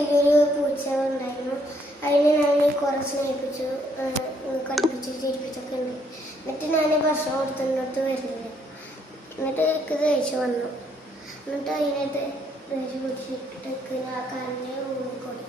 വീട്ടിലൊരു പൂച്ച ഉണ്ടായിരുന്നു. അതിനെ ഞാൻ കുറച്ച് സ്നേഹിപ്പിച്ചു, കളിപ്പിച്ചു, ചിരിപ്പിച്ചൊക്കെ ഉണ്ട്. എന്നിട്ട് ഞാൻ ഭക്ഷണം കൊടുത്തിട്ട് വരുന്നില്ല. എന്നിട്ട് എനിക്ക് ദേഷ്യം വന്നു. എന്നിട്ട് അതിനകത്ത് ദേഷ്യം പിടിച്ചിട്ട് ആ കാലിനെ ഊന്നിക്കൊടി.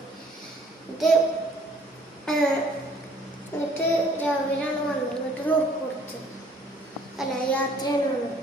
എന്നിട്ട് രാവിലെയാണ് വന്നത്. എന്നിട്ട് നുറുക്ക് കൊടുത്തു. അല്ല, യാത്രയാണ് വന്നത്.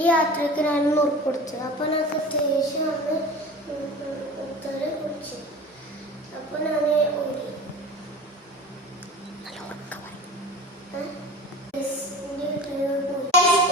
ഈ യാത്രയ്ക്ക് ഞാൻ നുറുക്ക് കൊടുത്തു. അപ്പോൾ എനിക്ക് ദേഷ്യം വന്ന് കുടിച്ചു. അപ്പോൾ ഞാൻ ഓടി.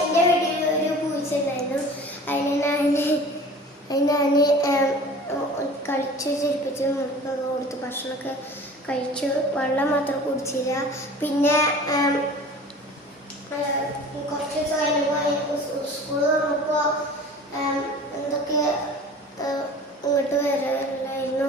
എൻ്റെ വീട്ടിൽ ഒരു പൂച്ച ഉണ്ടായിരുന്നു. ഞാൻ കളിച്ച് ചിരിപ്പിച്ച് മുറുക്കൊക്കെ കൊടുത്ത് ഭക്ഷണമൊക്കെ കഴിച്ചു. വെള്ളം മാത്രം കുടിച്ചില്ല. പിന്നെ കുറച്ച് ദിവസം കഴിഞ്ഞപ്പോൾ സ്കൂൾ തുറന്നപ്പോൾ എന്തൊക്കെ ഇങ്ങോട്ട് വരാറുണ്ടായിരുന്നു.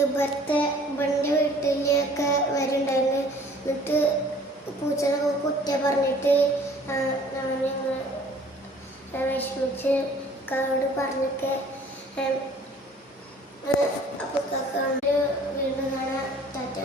ഇവിടുത്തെ വീട്ടിലൊക്കെ വരുന്നുണ്ടായിരുന്നു. എന്നിട്ട് പൂച്ചനൊക്കെ കുറ്റം പറഞ്ഞിട്ട് ഞാൻ വിഷമിച്ച് കാട് പറഞ്ഞൊക്കെ. അപ്പോൾ കാക്കാണ്ട് വീണ്ടും കാണാൻ. ടാറ്റ.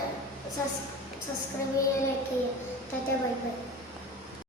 സബ്സ്ക്രൈബ് ചെയ്യാൻ, ലൈക്ക് ചെയ്യുക. Tata, bye bye.